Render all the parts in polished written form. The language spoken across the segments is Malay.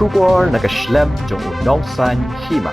Shubor nakaslem jong unongsan hima.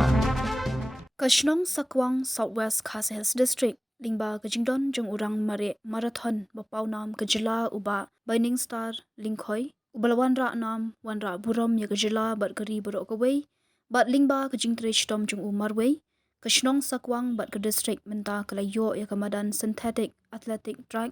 Kashnong Sakwang Southwest Khas Hills District Lingba Kajingdon jong urang mare marathon bapau nam kajila uba Binding Star Lingkhoi ubalawan ra nam wan ra buram ya kajila bat kari borok kawai bat lingba kajingtrich tom jong umarwei Kashnong Sakwang bat ke district menta kalayo ya kamadan synthetic athletic track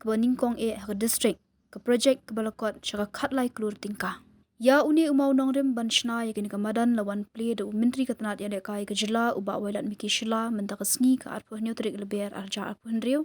kebaning kong ke district ke project kebalakot syaka khatlai klur tingka ya uni umau nongrem banshna ya kini kamadan lawan play de menteri ketenat ya dekai kejela uba wailat miki shila menta kesni ke arpo neutrik leber arja arpo hendriu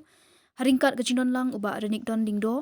haringkat kejindon lang uba renik don dingdo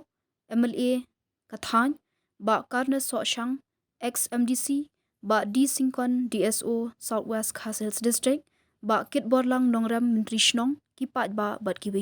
MLA kathan ba karna so shang ex MDC ba D Singkon DSO Southwest Khas Hills District ba kit borlang nongram menteri shnong kipat ba bat kiwe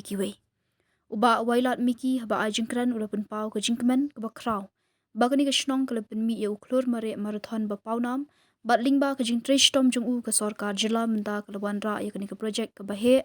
uba wailat miki ba ajingkran ulapun pau kejingkemen ke bakrau Bagani kashnong kalapin mi eu klur mare marathon bapau nam bat lingba kajing trish tom jung u ke sorkar jila menta kalawan ra ya kani ke project ke bahe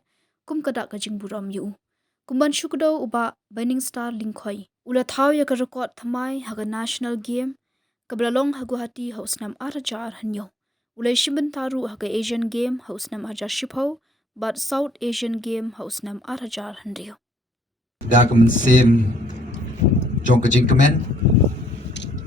kum kada kajing buram yu kumban shukdo uba Binding Star Lingkhoi ula thau ya ke record thamai haga national game kablalong haguhati hausnam arajar hanyo ula shimben taru haga Asian game hausnam ajar shipho bat South Asian game hausnam arajar handio da kamen sem jong kajing kemen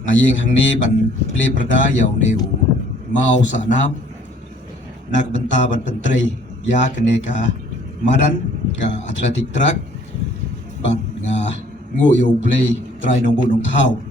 ngayeng hang ni ban play perda yaw ne u mau sa nam nak benta ban pentrei ya kene ka madan ka athletic track ban nga ngo yo play try nong bu nong thau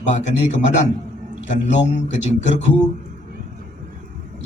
ba kene ka madan kan long ka jing kerkhu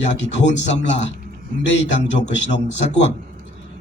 ya ki khon samla mdei tang jong ka shnong sakwang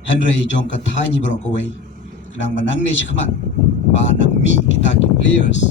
henry jong ka thai ni bro ko wei nang manang ni chkhmat ba nang mi kita ki players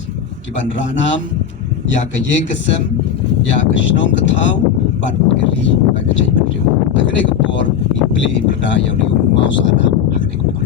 kiban ranam ya ka yeng kesem ya ka shnong ka thau bat kri ba ka chai matrio ta kene ka por ni play berda ya ni mau sana ha kene ka por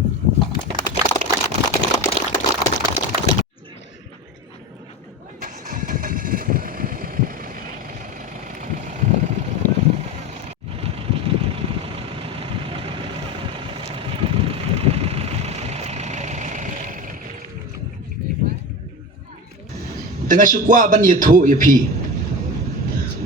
tengah syukwa ban yethu yepi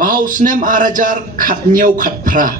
bahau snem arajar khat nyau khat phra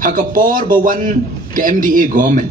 hakapor bawan ke MDA government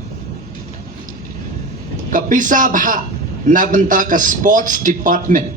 kapisa bha na benta ka sports department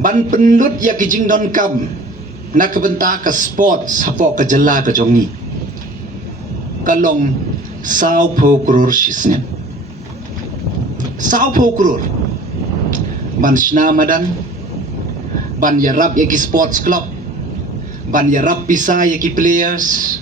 ban pendut ya kijing don kam na ka benta ka sports hapo ka jalla ka jongi kalong sao pho crore shisnem sao pho crore ban shna madan ban yarab yaki sports club ban yarab pisa yaki players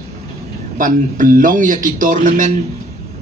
ban pelong yaki tournament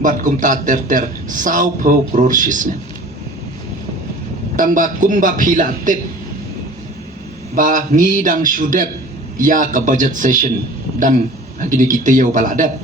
bat kumta ter sao pho crore shisne tamba kumba phila tep ba ngidang shudep ya ka budget session dan agini kita yo baladep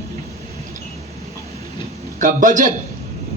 ka budget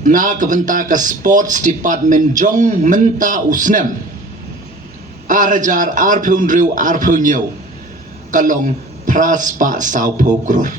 na kabenta ka sports department jong menta usnem arajar arphundriu arphunyo kalong praspa sao pho crore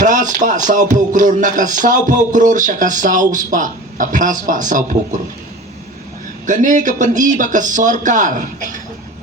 praspa sao pho crore naka sao pho crore syaka sao spa praspa sao pho crore kane ka pan-i ba ka sarkar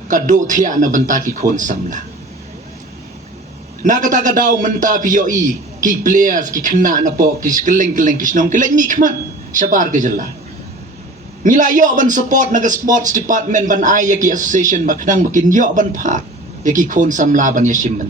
ka do thia na benta ki khon samla nakata daw menta POE ki players ki khna na po ki keleng ki snong keleng mi khman sabar ke jalla mila yo ban support na sports department ban ai ki association maknang makin yo ban pha ki khon samla ban yashim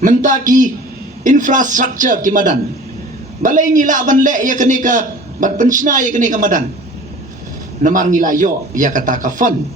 menta ki infrastructure ki madan balai ngila ban le ya kene ka ban penshna ya kene ka madan namar ngila yo ya kata ka fund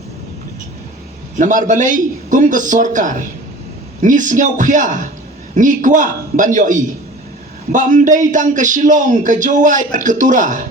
namar balai kum ka sarkar ngis ngau khya ngi kwa ban yo i bam dei tang ke Shillong ke Jowai pat ketura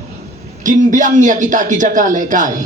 kin biang ya kita kijaka lekai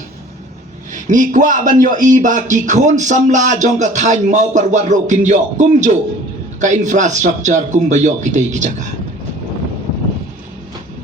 ngi kwa ban yo i ba ki khon samla jong ka thain mau parwat ro kin yo kumjo ka infrastructure kum ba yo kita kijaka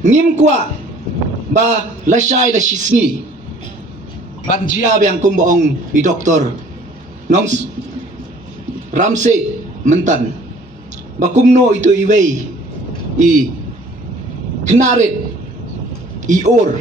ngim kwa ba lashai da shisni ban jia biang kum boong i doktor nong Ramse mentan bakumno itu iwei i knaret i or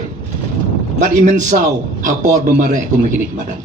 bat imensau hapor bemarek kum kinik madan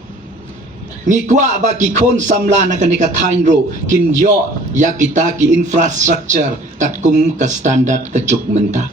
ngi kwa ba ki kon samla na kanika thain ro kin yo ya kita ki infrastructure kat kum ka standard ka juk menta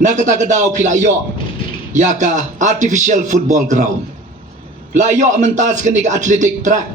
na kata kadau pila yo ya ka artificial football ground la yo mentas kanika athletic track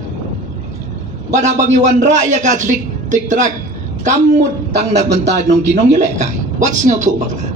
bat habang iwan ra ya ka athletic track kamut tang na benta nong kinong yelek kai what's ngau thu bakla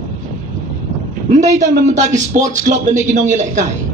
ndai tang na benta ki sports club ne kinong yelek kai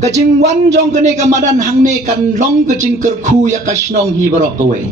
kajing wan jong kene kamadan hangne kan long kajing kerku ya kashnong hi barok away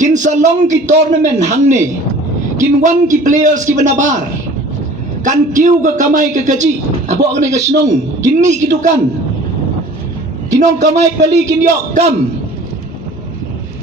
kin salong ki tournament hangne kin wan ki players ki benabar kan kiu ke kamai ke kaji abo kene kashnong kin mi ki dukan kinong kamai kali kin yok kam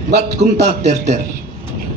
bat kum ta ter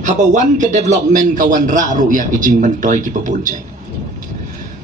haba wan ke development kawan ra ru ya kijing mentoy ki babunjai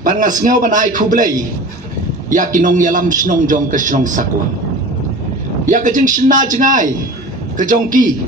pangas ngau ban ai khublei ya kinong yalam snong jong ke snong sakwa ya ke jing shna jengai ke jongki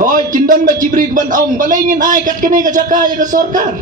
hoi kindon ba kibri ban ong balengin ai kat kene ka jaka ya ke sarkar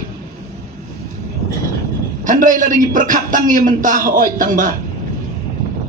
handrai la dingi perkhatang ya mentah oi tang ba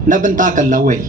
na benta ka lawai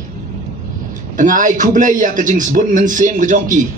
tengah ai khublei ya ke jing sbun men sem ke jongki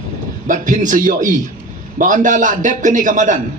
bat pin se yo i ba anda la dep kene kamadan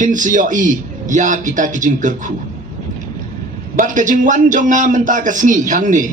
pin se yo i ya kita ke jing kerku bat kajing wan jong nga menta ka sngi hang ni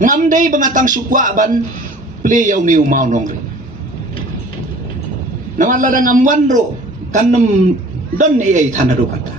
ngam dei bangatang sukwa ban play yaw ni umau nong re nawala da ngam wan ro kanum don ai thana ro kata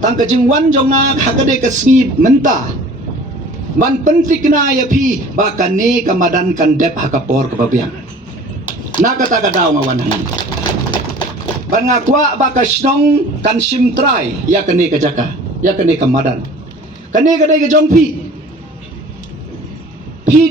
tang kajing wan jong nga hagade ka sngi menta ban pentik na ya phi ba kane kamadan kan dep hakapor ka babiang na kata ka daw ngawan hang ban nga kwa ba ka snong kan sim try ya kane ka jaka ya kene kamadan kene kadai ke jong pi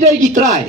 dai ki try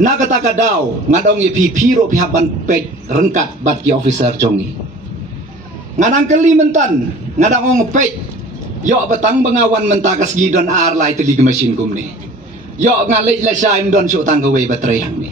na kata ka daw ngadong ye pi ro pi haban pej rengkat bat ki officer jongi ngadang keli mentan ngadang ong pej yo batang bangawan mentakas gidon ar lai teli ke mesin kum ni yo ngalek la shaim don su tang gawe baterai hang ni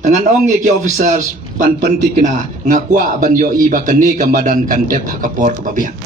tangan ong ye ki officer pan pentik na ngakwa ban yo iba kene kamadan kan dep hakapor ke babiang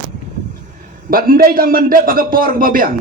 bat ndai tang man dep hakapor ke babiang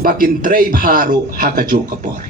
bakin trei bharu hakajo kapor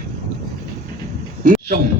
song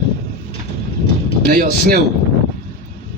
ngayo sneu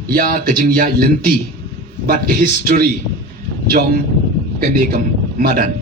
ya kajing ya lenti bat ke history jong kene kamadan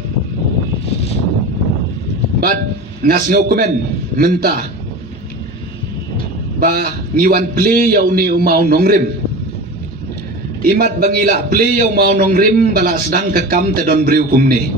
bat ngasngau komen menta ba ngiwan play yaw ni umau nongrim imat bangila play yaw mau nongrim bala sedang kekam te don briu kumni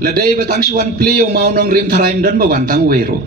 ladai batang suan play yaw mau nongrim tharaim don bawan tang wero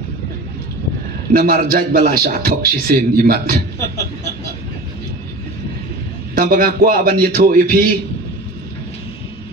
namarjaj bala sya thok sisin imat tambang akwa aban yetho ipi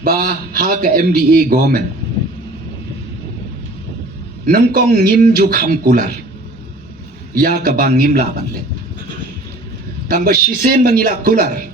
ba ha ka MDA government nangkong ngim ju kham kular ya ka bangim la ban le tamba sisen bangila kular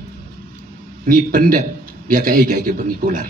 ni pendep ya ka ega ke bangi kular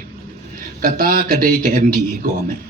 kata kadai ke MDA government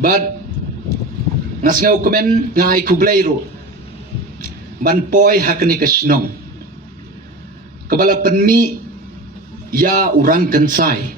but ngasngau komen ngai kublai ro ban poi hakni ka snong kabala penmi ya urang kensai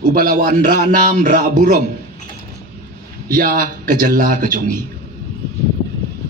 ubalawan ra nam ra burom ya kejala kejongi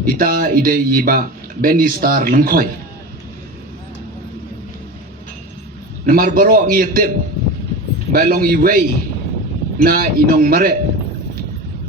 ita ide iba Benny Star lengkoi namar borok ngitip balong iwei na inong mare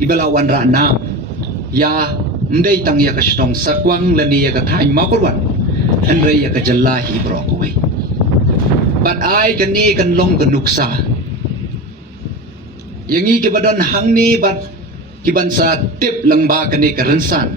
ibalawan ra nam ya ndai tang ya kashtong sakwang lani ya kathain makurwan henry ya kejala hi borok wei but ai kani kan long kanuksa yangi ke badon hangni bat kiban sa tip lang ba kani karensan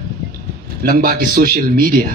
lang ba ki social media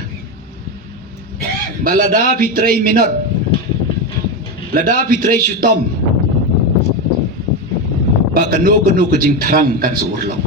balada pitray minot lada pitray syutom ba kanu kajing thrang kan suurlong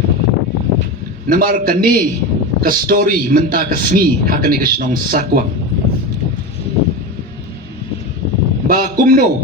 namar kani ka story menta ka sngi hakani ka snong sakwang ba kumno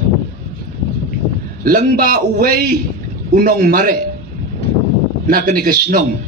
lang ba uway unong mare nakani ka snong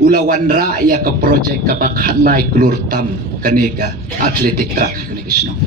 ulawan ra ya ka project ka pakhalay klur tam kani ka athletic track kani ka snong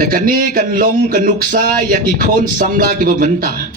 Tekan ni kan long kan nuksa ya ki kon samla ki pemerintah.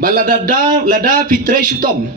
Lada fitre syutom.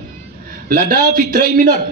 Lada fitre minot.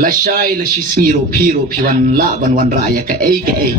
Lasyai la shisngiro piro piwan la ban raya ka ai.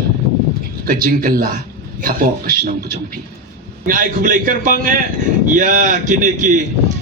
Ka jingkala kapok kasnong kujongpi. Ngai kubelai kerpang ya kini ki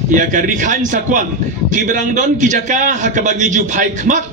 ya ka rikhan sakwang ki berang don ki jaka haka bagi ju pai khmak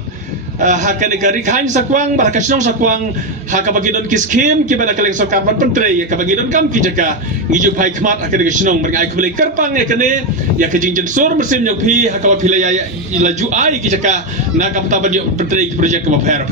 haka ne ka rikhan sakwang bar ka snong sakwang haka bagi don ki skim ki bana kaleng sokar ban pentre ya ka bagi don kam ki jaka ngi ju pai khmak haka ne ka snong bar ngai kubelai kerpang kene ya ka jingjen sor mesim nyok pi haka ba pila ya laju ai ki jaka na ka pata ban yo pentre ki projek ka ba fer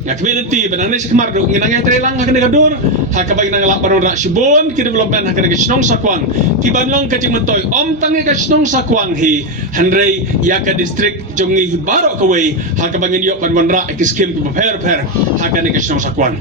ya kebelenti benang ni sekemar do nginang trelang hak ne gadur hak bagi nang lak baron rak shibon ki development hak ne snong sakwang ki banlong ka jing mentoy om tangi ka snong sakwang hi handrei ya ka district jongi barok kawei hak bagi yok ban rak ki skim ki per hak ne ka snong sakwang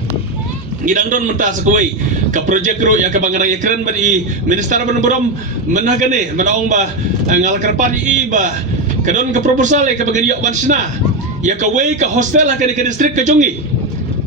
ngidang don menta sakoi ka projek ro ya ka bangarang ekran bari minister ban borom menagane manaong ba ngal kerpan i ba kadon ka proposal ka bagi yok ban sna ya ka way ka hostel ka district ka jongi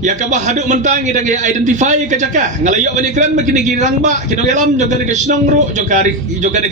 ya ka ba haduk mentang idang ya identify ka jaka ngalayok bani kran makini girang ba kinong elam joga ka snong ro joga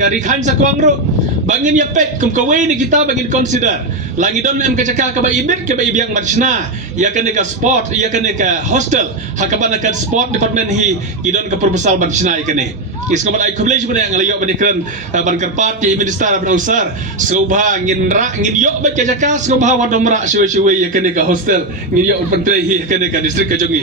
ka rikhan sakwang ro bangin ya pek kum ka way ni kita bagin consider lagi don em ka jaka ka ba ibit ka ba ibiang marsna ya ka sport ya ka hostel hakabana ka sport department hi idon ka proposal bansna ikane iskamat ai kublej bani ngalayok bani kran ban kerpat ti minister ban usar sobha ngin yok ba ka jaka sobha wadom ra shwe ya ka hostel ngin yok pentre hi ka district ka jongi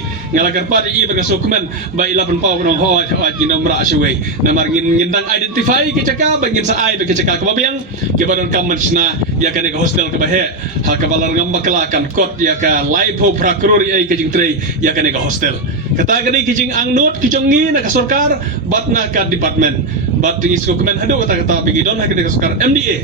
ngala kerpat i ban dokumen ba ila ban pau ban ho ginom ra shwe namar ngin dang identify ka jaka bangin sa ai ba ka jaka ka babiang ke badan kamansna ya ka hostel ka bahe hakabalar ngam bakalakan kot ya ka live ho prakrori ai ka jingtre ya ka hostel kata gani kijing ang note kijongi na ka sarkar bat na ka department bat is dokumen hado kata bigidon ha ka sarkar MDA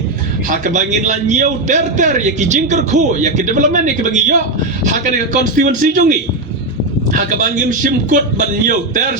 ha ka bangin la nyeu ter ya kijing kerku ya ki development ya ki bangi yo ha ka constituency jongi haka bangim simkut ban nyau ter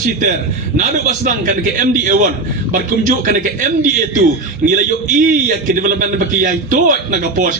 nadu basdang kan ke MDA 1 barkumju kan ke MDA 2 ngila yo ya ke development baki yai to na kapor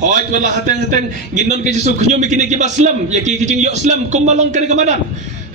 hoit wala hateng ginon ke jisu kunyo mikine ki baslam ya ki kijing yo slam kumbalong kan ke madan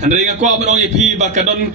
handre ngaku abon ye pi bakadon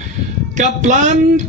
ka plan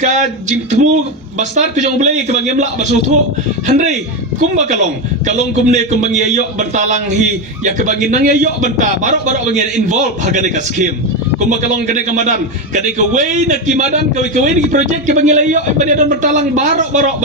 ka jingtmu bastar ke jong blai ke bangim la basutu handre kumba kalong kumne kumbang yo bertalang hi ya ke bangin nang yo benta barok bangin involve hagane ka scheme kumba kalong kene ka madan kene ka way na ki madan ka way ni project ke bangin yo bani don bertalang barok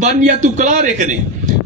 banya tu klare kene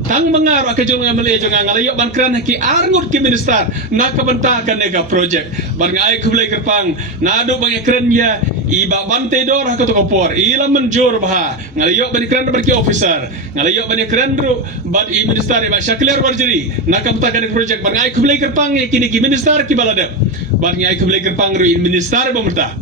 tang mangar ka jong ngamale jong ngalayo ban kran ki arngut ki minister na ka benta kene ka project ban ngai kublai kerpang nado bang ekran ya iba bante dor ha to kopor ila menjur bah ngalayo bani kran barki officer ngalayo bani kran ru bad i minister ba shakler warjeri nakamta kan project bar ngai kublai kerpang kini ki minister ki balada bar ngai kublai kerpang ru minister pemerintah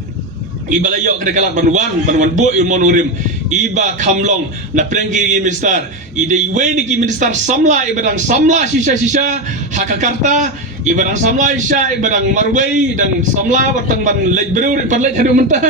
ibalayo kada kala banwan bo ilmonurim iba kamlong na prenggi minister ide iwe ni ki minister samla ibadang samla sisa hakakarta ibadang samla isya ibadang marway dan samla batang ban lejbrur parlej hadu mentah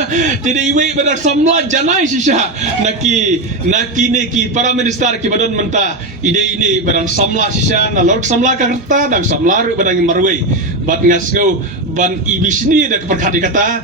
tidak iwe ibadang samla janai sisa naki ni ki para minister ki badon mentah ide ini ibadang samla sisa na lord samla karta dan samla ru ibadang marway bat ngasgo ban ibisni da perkati kata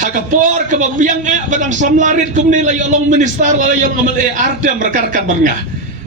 hakapor ke biang badang samlarit kumni layo long minister layo ngamal artem rekarkan bangah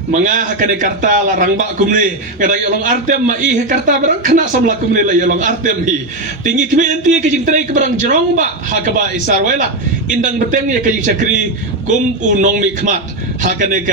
manga hakade karta larang bak kumni ngada yo long artem ma i karta barang kena samla kumni layo long artem hi tinggi kmi enti ke jing trai ke barang jerong ba hakaba isar waila indang beteng ya ke jing sakri kum unong mi khmat hakane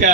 ka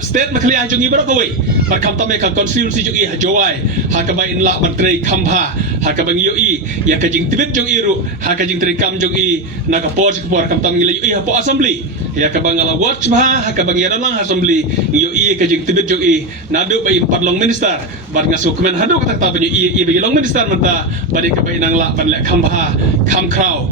state makli ajung ibaro kawai barkam tame ka constituency jung i hajowai hakaba inla bantrei khamha hakaba ngioi ya ka jing tibet jung iru hakajing tri kam jung i naka por kam tam ngile i hapo assembly ya ka bangala watch bah hakaba ngialang assembly ngioi ka jing tibet jung i nadu bai parlong minister bar ngasu kemen hadu kata ta banyu i bai long minister manta bari ka bai nang la ban le khamha kham kraw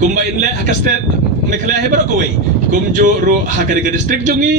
kumba inle haka state mekhala hebaro kawai kumjo ro hakare ka district jongi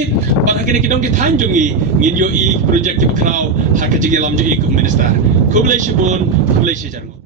bar hakene kidong ki than jongi ngin yo i project ki kraw hakajing lam jo i kum minister kublai shibon kublai shijarmo